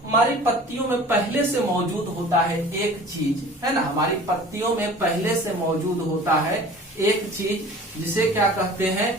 हमारी पत्तियों में पहले से मौजूद होता है एक चीज, है ना, हमारी पत्तियों में पहले से मौजूद होता है एक चीज जिसे क्या कहते हैं,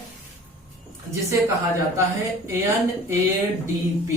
जिसे कहा जाता है NADP,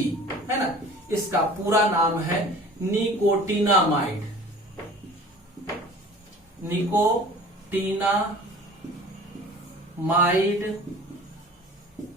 है ना। इसका पूरा नाम है निकोटिनामाइड, निकोटिनामाइड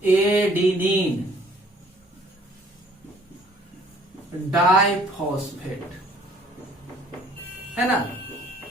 एडिनिन डाइफॉस्फेट, है ना।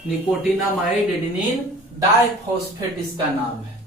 निकोटिनामाइड एडिनिन डाइफॉस्फेट इसका नाम है।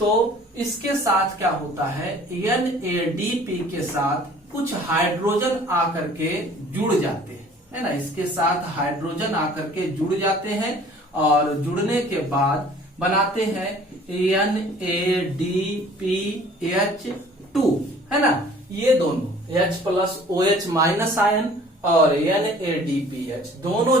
तो इसके साथ क्या होता है, NADP के साथ कुछ हाइड्रोजन आकर के जुड़ जाते हैं, है ना। इसके साथ हाइड्रोजन आकर के जुड़ जाते हैं और जुड़ने के बाद बनाते हैं NADPH2, है ना। ये दोनों H+OH- आयन और NADPH दोनों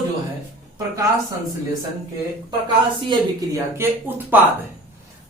जो है प्रकाश संश्लेषण के प्रकाशीय अभिक्रिया के उत्पाद है।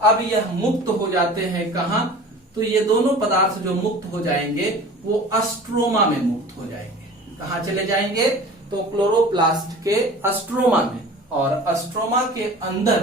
अब यह मुक्त हो जाते हैं कहां, तो ये दोनों पदार्थ जो मुक्त हो जाएंगे वो अस्ट्रोमा में मुक्त हो जाएंगे। कहां चले जाएंगे, तो क्लोरोप्लास्ट के अस्ट्रोमा में, और अस्ट्रोमा के अंदर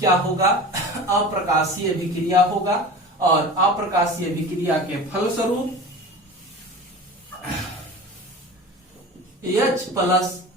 क्या होगा, अप्रकाशीय अभिक्रिया होगा, और अप्रकाशीय अभिक्रिया के फलस्वरूप H+OH-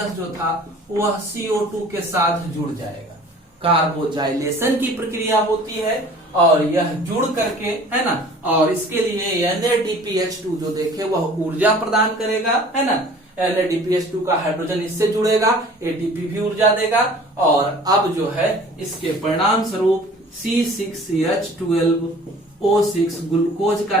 जो था वह CO2 के साथ जुड़ जाएगा। कार्बोजाइलेशन की प्रक्रिया होती है और यह जुड़ करके, है ना, और इसके लिए NADPH2 जो देखे वह ऊर्जा प्रदान करेगा, है ना। NADPH2 का हाइड्रोजन इससे जुड़ेगा, ATP भी ऊर्जा देगा, और अब जो है इसके परिणाम स्वरूप C6H12O6 ग्लूकोज का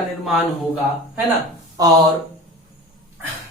निर्माण होगा, है ना, और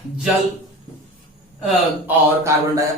जल और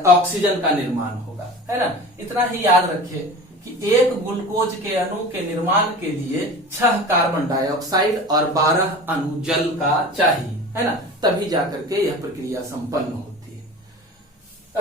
ऑक्सीजन का निर्माण होगा, है ना। इतना ही याद रखिए कि एक ग्लूकोज के अणु के निर्माण के लिए 6 कार्बन डाइऑक्साइड और 12 अणु जल का चाहिए, है ना, तभी जाकर के यह प्रक्रिया संपन्न होती है।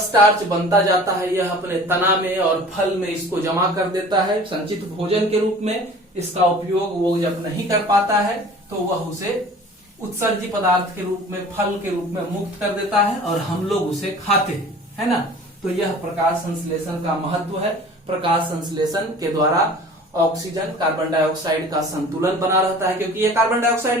स्टार्च बनता जाता है, यह अपने तना में और फल में इसको जमा कर देता है संचित भोजन के रूप में। इसका उपयोग वो जब नहीं कर पाता है तो वह उसे उत्सर्जी पदार्थ के रूप में, फल के रूप में मुक्त कर देता है और हम लोग उसे खाते हैं, है ना। तो यह प्रकाश संश्लेषण का महत्व है। प्रकाश संश्लेषण के द्वारा ऑक्सीजन कार्बन डाइऑक्साइड का संतुलन बना रहता है, क्योंकि ये कार्बन डाइऑक्साइड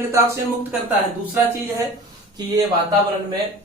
लेता है, ऑक्सीजन मुक्त करता है। दूसरा चीज है कि ये वातावरण में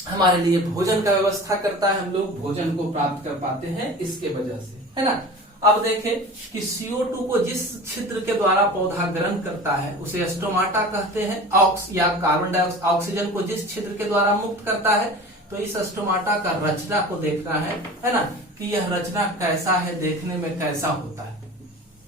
हमारे लिए भोजन का व्यवस्था करता है, हम लोग भोजन को प्राप्त कर पाते हैं इसके वजह से, है ना। अब देखें कि CO2 को जिस छिद्र के द्वारा पौधा ग्रहण करता है उसे स्टोमाटा कहते हैं, या कार्बन डाइऑक्साइड ऑक्सीजन को जिस छिद्र के द्वारा मुक्त करता है। तो इस स्टोमाटा का रचना को देखना है ना, कि यह रचना कैसा है, देखने में कैसा होता है।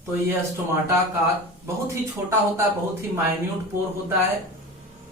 तो यह स्टोमाटा का बहुत ही छोटा होता है, बहुत ही माइन्यूट पोर होता है,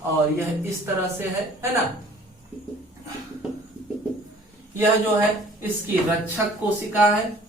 और यह इस तरह से है ना। यह जो है इसकी रक्षक कोशिका है,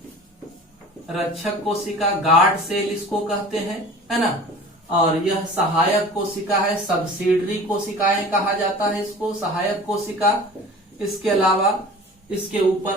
रक्षक कोशिका, गार्ड सेल इसको कहते हैं, है ना। और यह सहायक कोशिका है, सब्सिडरी कोशिकाएं कहा जाता है इसको, सहायक कोशिका। इसके अलावा इसके ऊपर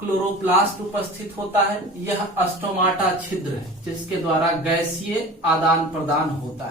क्लोरोप्लास्ट उपस्थित होता है। यह स्टोमाटा छिद्र है जिसके द्वारा गैसीय आदान प्रदान होता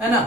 है ना।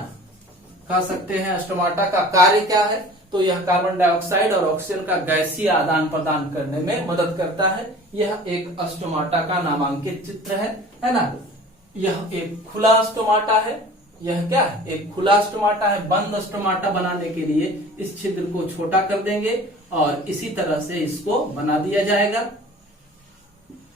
कह सकते हैं स्टोमाटा का कार्य क्या है, तो यह कार्बन डाइऑक्साइड और ऑक्सीजन का गैसीय आदान प्रदान करने में मदद करता है। यह एक स्टोमाटा का नामांकित चित्र है ना। यह एक खुला स्टोमाटा है, यह क्या है, एक खुला स्टोमाटा है। बंद स्टोमाटा बनाने के लिए इस छिद्र को छोटा कर देंगे और इसी तरह से इसको बना दिया जाएगा।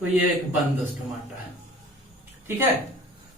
तो ये एक बंद स्टोमाटा है, ठीक है।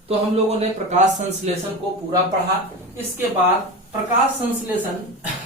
तो हम लोगों ने प्रकाश संश्लेषण को पूरा पढ़ा। इसके बाद प्रकाश संश्लेषण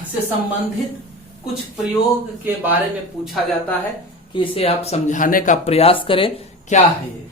से संबंधित कुछ प्रयोग के बारे में पूछा जाता है कि इसे आप समझाने का प्रयास करें, क्या है ये,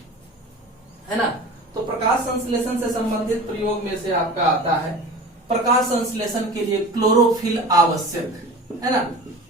है ना। तो प्रकाश संश्लेषण से संबंधित प्रयोग में से आपका आता है, प्रकाश संश्लेषण के लिए क्लोरोफिल आवश्यक है ना,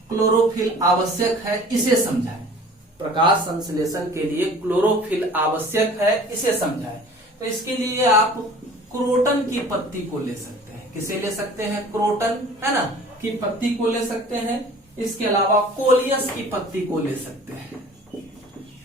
क्लोरोफिल आवश्यक है, इसे समझाएं। प्रकाश संश्लेषण के लिए क्लोरोफिल आवश्यक है, इसे समझाएं। तो इसके लिए आप क्रोटन की पत्ती को ले सकते हैं। किसे ले सकते हैं, क्रोटन, है ना, की पत्ती को ले सकते हैं। इसके अलावा कोलियस की पत्ती को ले सकते हैं,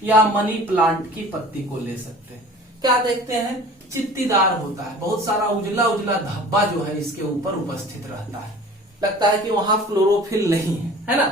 या मनी प्लांट की पत्ती को ले सकते हैं। क्या देखते हैं, चित्तीदार होता है, बहुत सारा उजला उजला धब्बा जो है इसके ऊपर उपस्थित रहता है, लगता है कि वहां क्लोरोफिल नहीं है, है ना।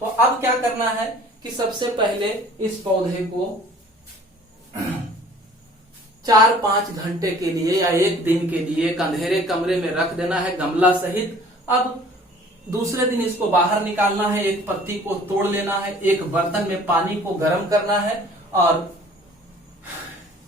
तो अब क्या करना है कि सबसे पहले इस पौधे को 4-5 घंटे के लिए या 1 दिन के लिए एक अंधेरे कमरे में रख देना है गमला सहित। अब दूसरे दिन इसको बाहर निकालना है, एक पत्ती को तोड़ लेना है, एक बर्तन में पानी को गर्म करना है और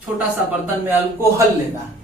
छोटा सा बर्तन में अल्कोहल लेना है।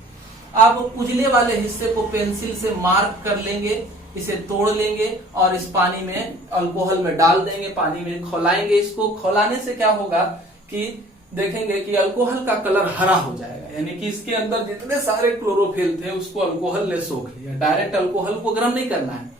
अब उजले वाले हिस्से को पेंसिल से मार्क कर लेंगे, इसे तोड़ लेंगे और इस पानी में अल्कोहल में डाल देंगे, पानी में खौलाएंगे। इसको खौलाने से क्या होगा कि देखेंगे कि अल्कोहल का कलर हरा हो जाएगा, यानी कि इसके अंदर जितने सारे क्लोरोफिल थे उसको अल्कोहल ने सोख लिया। डायरेक्ट अल्कोहल को गर्म नहीं करना है,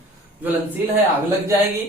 ज्वलनशील है, आग लग जाएगी।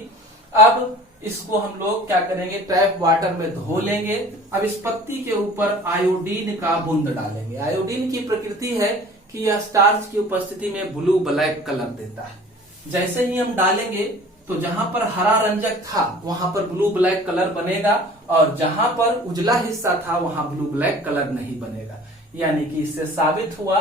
अब इसको हम लोग क्या करेंगे, टैप वाटर में धो लेंगे। अब इस पत्ती के ऊपर आयोडीन का बूंद डालेंगे। आयोडीन की प्रकृति है कि यह स्टार्च की उपस्थिति में ब्लू ब्लैक कलर देता है। जैसे ही हम डालेंगे तो जहां पर हरा रंजक था वहां पर ब्लू ब्लैक कलर बनेगा और जहां पर उजला हिस्सा था वहां ब्लू ब्लैक कलर नहीं बनेगा। यानी कि इससे साबित हुआ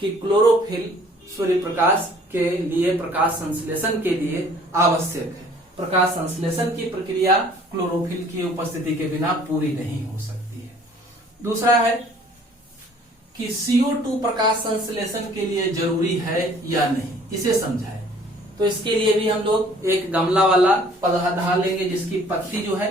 कि क्लोरोफिल सूर्य प्रकाश के लिए, प्रकाश संश्लेषण के लिए आवश्यक है। प्रकाश संश्लेषण की प्रक्रिया क्लोरोफिल की उपस्थिति के बिना पूरी नहीं हो सकती है। दूसरा है कि CO2 प्रकाश संश्लेषण के लिए जरूरी है या नहीं, इसे समझाएं। तो इसके लिए भी हम लोग एक गमला वाला पौधा लेंगे जिसकी पत्ती जो है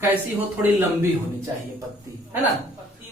कैसी हो, थोड़ी लंबी होनी चाहिए पत्ती, है ना।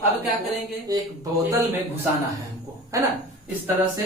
अब क्या करेंगे, एक बोतल में घुसाना है हमको, है ना। इस तरह से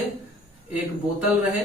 एक बोतल रहे,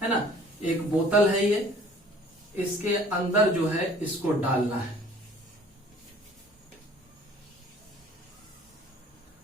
है ना, एक बोतल है ये, इसके अंदर जो है इसको डालना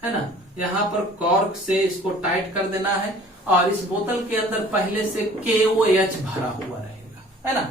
है ना। यहां पर कॉर्क से इसको टाइट कर देना है और इस बोतल के अंदर पहले से KOH भरा हुआ रहेगा, है ना।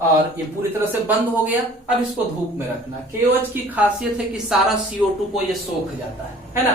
और ये पूरी तरह से बंद हो गया। अब इसको धूप में रखना। KOH की खासियत है कि सारा CO2 को ये सोख जाता है ना।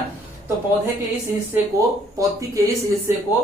तो पौधे के इस हिस्से को, पत्ती के इस हिस्से को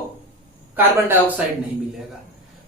कार्बन डाइऑक्साइड नहीं मिलेगा,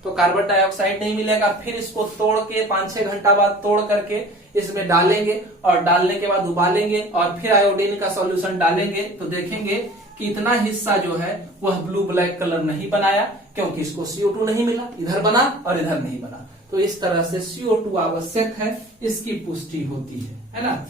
तो कार्बन डाइऑक्साइड नहीं मिलेगा। फिर इसको तोड़ के 5-6 घंटा बाद तोड़ करके इसमें डालेंगे और डालने के बाद उबालेंगे और फिर आयोडीन का सॉल्यूशन डालेंगे तो देखेंगे कि इतना हिस्सा जो है वह ब्लू ब्लैक कलर नहीं बनाया, क्योंकि इसको CO2 नहीं मिला, इधर बना और इधर नहीं बना। तो इस तरह से CO2 आवश्यक है, इसकी पुष्टि होती है ना।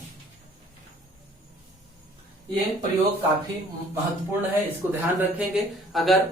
ये प्रयोग काफी महत्वपूर्ण है, इसको ध्यान रखेंगे। अगर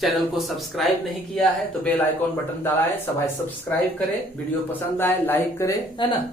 चैनल को सब्सक्राइब नहीं किया है तो बेल आइकॉन बटन दबाएं, सब्सक्राइब करें, वीडियो पसंद आए लाइक करें, है ना।